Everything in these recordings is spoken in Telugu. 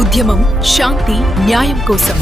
ఉద్యమం శాంతి న్యాయం కోసం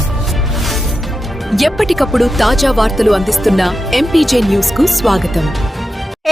ఎప్పటికప్పుడు తాజా వార్తలు అందిస్తున్న ఎంపీజే న్యూస్ కు స్వాగతం.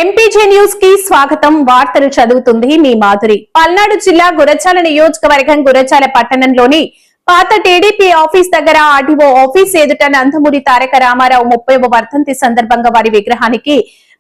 ఎంపీజే న్యూస్ కి స్వాగతం. వార్తలు చదువుతుంది మీ మాధురి. పల్నాడు జిల్లా గురజాల నియోజకవర్గం గురజాల పట్టణంలోని పాత టీడీపీ ఆఫీస్ దగ్గర ఆర్డీఓ ఆఫీస్ ఎదుట నందమూరి తారక రామారావు 30వ వర్ధంతి సందర్భంగా వారి విగ్రహానికి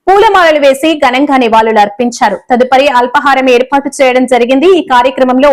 పూలమాలలు వేసి ఘనంగా నివాళులు అర్పించారు. తదుపరి అల్పాహారం ఏర్పాటు చేయడం జరిగింది. ఈ కార్యక్రమంలో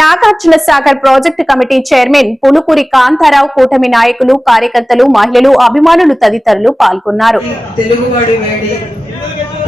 Nagarjuna Sagar project committee chairman Pulukuri Kantharao, కూటమి నాయకులు, కార్యకర్తలు, మహిళలు, అభిమానులు తదితరులు పాల్గొన్నారు. తెలుగువాడి వేడి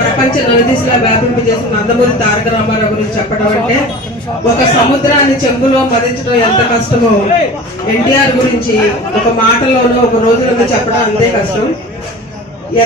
ప్రపంచ నలుదిశలా వ్యాపింపజేసిన నందమూరి తారక రామారావు గురించి చెప్పడం అంటే ఒక సముద్రాన్ని చెంగులో మరించడం ఎంత కష్టమో ఎన్టీఆర్ గురించి ఒక మాటలోనో ఒక రోజులలో చెప్పడం అంతే కష్టం.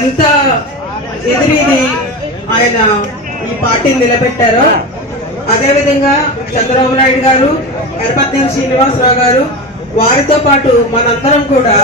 ఎంత ఎదిరిది ఆయన ఈ పార్టీని నిలబెట్టారో అదేవిధంగా చంద్రబాబు నాయుడు గారు, ఎర్రపతినేని శ్రీనివాసరావు గారు, వారితో పాటు మనందరం కూడా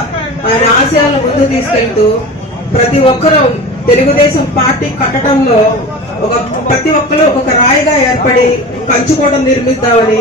ఆయన ఆశయాలను ముందుకు తీసుకెళ్తూ ప్రతి ఒక్కరూ తెలుగుదేశం పార్టీ కట్టడంలో ప్రతి ఒక్కరు ఒక రాయిగా ఏర్పడి కంచుకోవడం నిర్మిద్దామని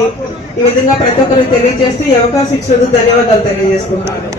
ఈ విధంగా ప్రతి ఒక్కరు తెలియజేస్తూ ఈ అవకాశం ఇచ్చినందుకు ధన్యవాదాలు తెలియజేసుకుంటున్నాను.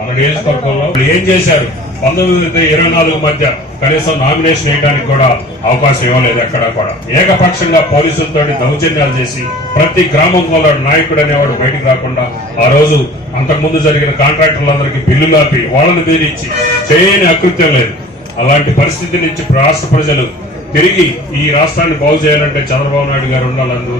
మన నియోజకవర్గంలో ఏం చేశారు? 1924 మధ్య కనీసం నామినేషన్ వేయడానికి కూడా అవకాశం ఇవ్వలేదు. ఎక్కడా కూడా ఏకపక్షంగా పోలీసులతో దౌర్జన్యాలు చేసి ప్రతి గ్రామంలో నాయకుడు అనేవాడు బయటకు రాకుండా ఆ రోజు అంతకుముందు జరిగిన కాంట్రాక్టర్లందరికీ బిల్లులు ఆపి వాళ్ళని బెదిరించి చేయని అకృత్యం లేదు. అలాంటి పరిస్థితి నుంచి రాష్ట్ర ప్రజలు తిరిగి ఈ రాష్ట్రాన్ని బాగు చేయాలంటే చంద్రబాబు నాయుడు గారు ఉండాలన్న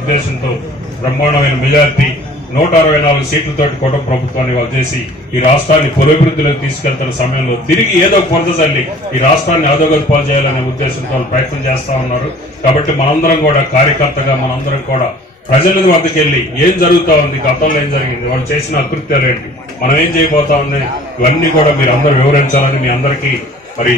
ఉద్దేశంతో బ్రహ్మాండమైన మెజార్టీ 164 సీట్లతోటి కుటుంబ ప్రభుత్వాన్ని వాళ్ళు చేసి ఈ రాష్ట్రాన్ని పురోభివృద్ధిలోకి తీసుకెళ్తున్న సమయంలో తిరిగి ఏదో పొరదజల్లి ఈ రాష్ట్రాన్ని అధోగతి పాలు చేయాలనే ఉద్దేశంతో ప్రయత్నం చేస్తా ఉన్నారు. కాబట్టి మనందరం కూడా కార్యకర్తగా మనందరం కూడా ప్రజల వద్దకు వెళ్లి ఏం జరుగుతా ఉంది, గతంలో ఏం జరిగింది, వాళ్ళు చేసిన అకృత్యాలు ఏంటి, మనం ఏం చేయబోతా ఉంది, ఇవన్నీ కూడా మీరు అందరూ వివరించాలని మీ అందరికీ మరి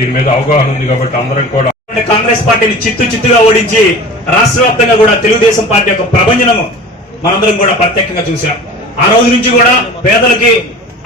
దీని మీద అవగాహన ఉంది. కాబట్టి అందరం కూడా కాంగ్రెస్ పార్టీని చిత్తుగా ఓడించి రాష్ట్ర వ్యాప్తంగా కూడా తెలుగుదేశం పార్టీ యొక్క ప్రభంజనము మనందరం కూడా ప్రత్యేకంగా చూసాం. ఆ రోజు నుంచి కూడా పేదలకి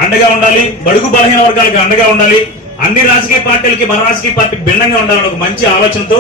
అండగా ఉండాలి, బడుగు బలహీన వర్గాలకి అండగా ఉండాలి, అన్ని రాజకీయ పార్టీలకి మన రాజకీయ పార్టీ భిన్నంగా ఉండాలని ఒక మంచి ఆలోచనతో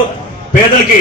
పేదలకి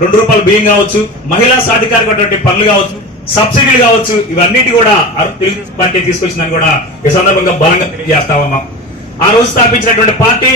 2 రూపాయల బియ్యం కావచ్చు, మహిళా సాధికారికటువంటి పనులు కావచ్చు, సబ్సిడీలు కావచ్చు, ఇవన్నిటి కూడా తెలుగుదేశం పార్టీ తీసుకొచ్చిందని కూడా ఈ సందర్భంగా బలంగా తెలియజేస్తా ఉన్నాం. ఆ రోజు స్థాపించినటువంటి పార్టీ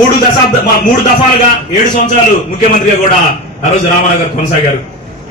3 దఫాలుగా 7 సంవత్సరాలు ముఖ్యమంత్రిగా కూడా ఆ రోజు రామారావు గారు కొనసాగారు.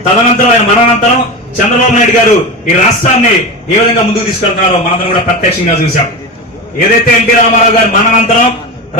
తదనంతరం ఆయన మరణానంతరం చంద్రబాబు నాయుడు గారు ఈ రాష్ట్రాన్ని ఏ విధంగా ముందుకు తీసుకెళ్తున్నారో మనందరం కూడా ప్రత్యక్షంగా చూశాం. ఏదైతే ఎన్టీ రామారావు గారు మరణానంతరం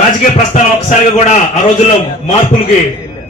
రాజకీయ ప్రస్థానం ఒక్కసారిగా కూడా ఆ రోజుల్లో మార్పులకి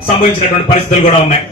సంభవించినటువంటి పరిస్థితులు కూడా ఉన్నాయి.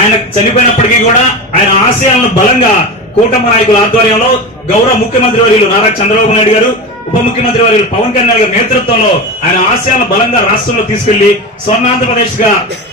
ఆయన చనిపోయినప్పటికీ కూడా ఆయన ఆశయాలను బలంగా కూటమి నాయకుల ఆధ్వర్యంలో గౌరవ ముఖ్యమంత్రి వర్యులు నారా చంద్రబాబు నాయుడు గారు, ఉప ముఖ్యమంత్రి వర్యులు పవన్ కళ్యాణ్ గారి నేతృత్వంలో ఆయన ఆశయాలను బలంగా రాష్ట్రంలో తీసుకెళ్లి స్వర్ణాంధ్రప్రదేశ్ గా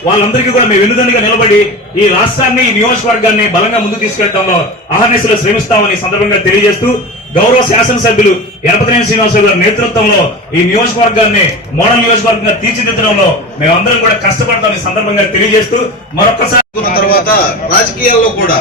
వాళ్ళందరికీ కూడా మేము వెన్నుదన్నుగా నిలబడి ఈ రాష్ట్రాన్ని, ఈ నియోజకవర్గాన్ని బలంగా ముందుకు తీసుకెళ్లడంలో అహర్నిశలు శ్రమిస్తామని సందర్భంగా తెలియజేస్తూ గౌరవ శాసనసభ్యులు ఎర్రపతినేని శ్రీనివాసరావు గారి నేతృత్వంలో ఈ నియోజకవర్గాన్ని మోడల్ నియోజకవర్గంగా తీర్చిదిద్దడంలో మేమందరం కూడా కష్టపడతామని సందర్భంగా తెలియజేస్తూ మరొకసారి తర్వాత రాజకీయాల్లో కూడా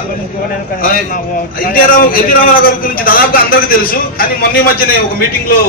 ఎన్టీ రామారావు గారి గురించి దాదాపుగా అందరికీ తెలుసు. కానీ మొన్న మధ్యనే ఒక మీటింగ్ లో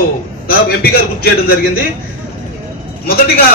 దాదాపు ఎంపీ గారు గుర్తు చేయడం జరిగింది. మొదటిగా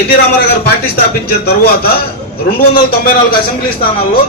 ఎన్టీ రామారావు గారు పార్టీ స్థాపించిన తరువాత 294 అసెంబ్లీ స్థానాల్లో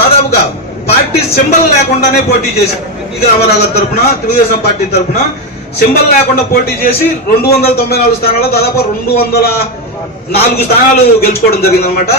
దాదాపుగా పార్టీ సింబల్ లేకుండానే పోటీ చేశారు. ఎన్టీ రామారావు గారి తరఫున తెలుగుదేశం పార్టీ తరఫున సింబల్ లేకుండా పోటీ చేసి 294 స్థానాల్లో దాదాపు 204 స్థానాలు గెలుచుకోవడం జరిగింది అనమాట.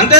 అంటే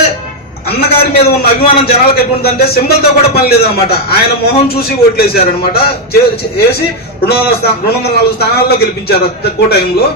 అన్నగారి మీద ఉన్న అభిమానం జనాలకు ఎటువంటిదంటే సింబల్ తో కూడా పని లేదనమాట. ఆయన మొహం చూసి ఓట్లేసారనమాట. చేసి 204 స్థానాల్లో గెలిపించారు తక్కువ టైంలో.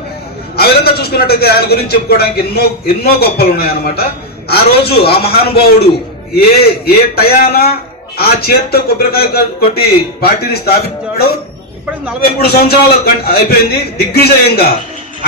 ఆ విధంగా చూసుకున్నట్టయితే ఆయన గురించి చెప్పుకోవడానికి ఎన్నో గొప్పలు ఉన్నాయన్నమాట. ఆ రోజు ఆ మహానుభావుడు ఏ టయాన ఆ చేత్తో కొబ్బరికాయ కొట్టి పార్టీని స్థాపించాడో ఇప్పటికి 43 సంవత్సరాలు అయిపోయింది దిగ్విజయంగా.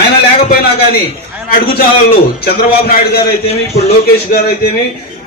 ఆయన లేకపోయినా కానీ ఆయన అడుగుజాలల్లో చంద్రబాబు నాయుడు గారు అయితేమి, ఇప్పుడు లోకేష్ గారు అయితేమి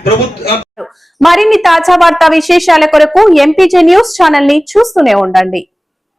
ప్రభుత్వం. మరిన్ని తాజా వార్తా విశేషాల కొరకు ఎంపీజే న్యూస్ ఛానల్ ని చూస్తూనే ఉండండి.